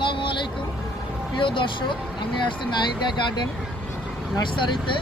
আসসালামু আলাইকুম প্রিয় দর্শক, আমি আসছি নাহিদা গার্ডেন নার্সারিতে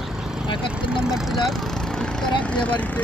71 নম্বর পিলার উত্তরা বিয়েবাড়িতে।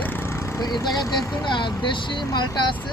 তো এই জায়গায় দেখুন দেশি মালটা আছে।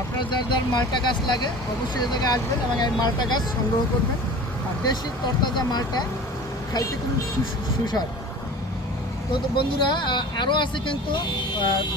আপনার যার যার মালটা গাছ লাগে অবশ্যই এই জায়গায় আসবেন এবং এই মালটা গাছ সংগ্রহ করবেন। আর দেশি তরতাজা মালটা খাইতে খুব সুস্বাদু। তো বন্ধুরা, আরও আছে কিন্তু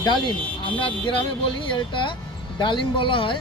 ডালিম। আমরা গ্রামে বলি এটা ডালিম বলা হয়,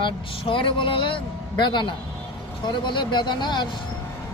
আর শহরে বলা হলে বেদানা। শহরে বলে বেদানা আর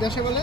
দেশে বলে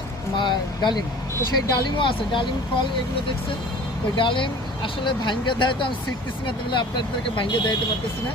ডালিম। তো সেই ডালিমও আছে, ডালিম ফল এগুলো দেখছেন। ওই ডালিম আসলে ভাঙ্গে দেয় তো আমি শিখতেছি না, তাহলে আপনাদেরকে ভাঙ্গে দেখাতে পারতেছি না।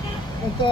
তো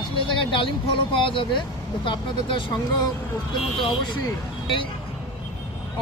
আসলে এই জায়গায় ডালিম ফলও পাওয়া যাবে। তো আপনাদের যা সংগ্রহ করতে মতো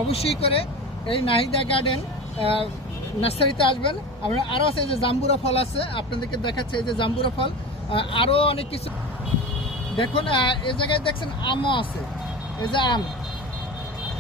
অবশ্যই করে এই নাহিদা গার্ডেন নার্সারিতে আসবেন। আমরা আরও আছে, যে জাম্বুরা ফল আছে, আপনাদেরকে দেখাচ্ছে এই যে জাম্বুরা ফল। আরও অনেক কিছু দেখুন। এই জায়গায় দেখছেন আমও আছে। এই যে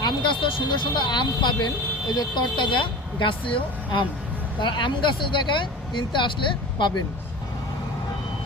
আম গাছ, তো সুন্দর সুন্দর আম পাবেন। এই যে তরতাজা গাছেও আম, তার আম গাছের জায়গায় কিনতে আসলে পাবেন।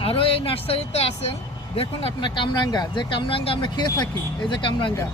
আরও এই নার্সারিতে আছেন দেখুন আপনার কামরাঙ্গা, যে কামরাঙ্গা আমরা খেয়ে থাকি। এই যে কামরাঙ্গা,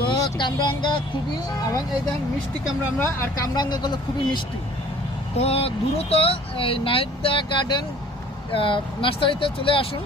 তো কামরাঙ্গা খুবই, এবং এই দেখেন মিষ্টি কামরাঙ্গা, আর কামরাঙ্গাগুলো খুবই মিষ্টি। তো দ্রুত এই নাহিদা গার্ডেন নার্সারিতে চলে আসুন।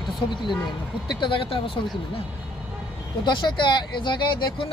একটা ছবি তুলে নিয়ে, প্রত্যেকটা জায়গাতে আবার ছবি তুলি না। তো দর্শক, এ জায়গায় দেখুন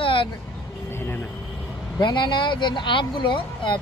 ব্যানানা যে আমগুলো,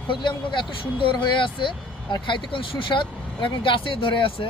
ফজলি আমগুলো এত সুন্দর হয়ে আছে আর খাইতে কোন সুস্বাদ, এখন গাছেই ধরে আছে।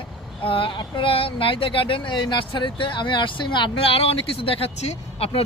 আপনারা নাহিদা গার্ডেন এই নার্সারিতে আমি আসছি, আপনারা আরও অনেক কিছু দেখাচ্ছি আপনার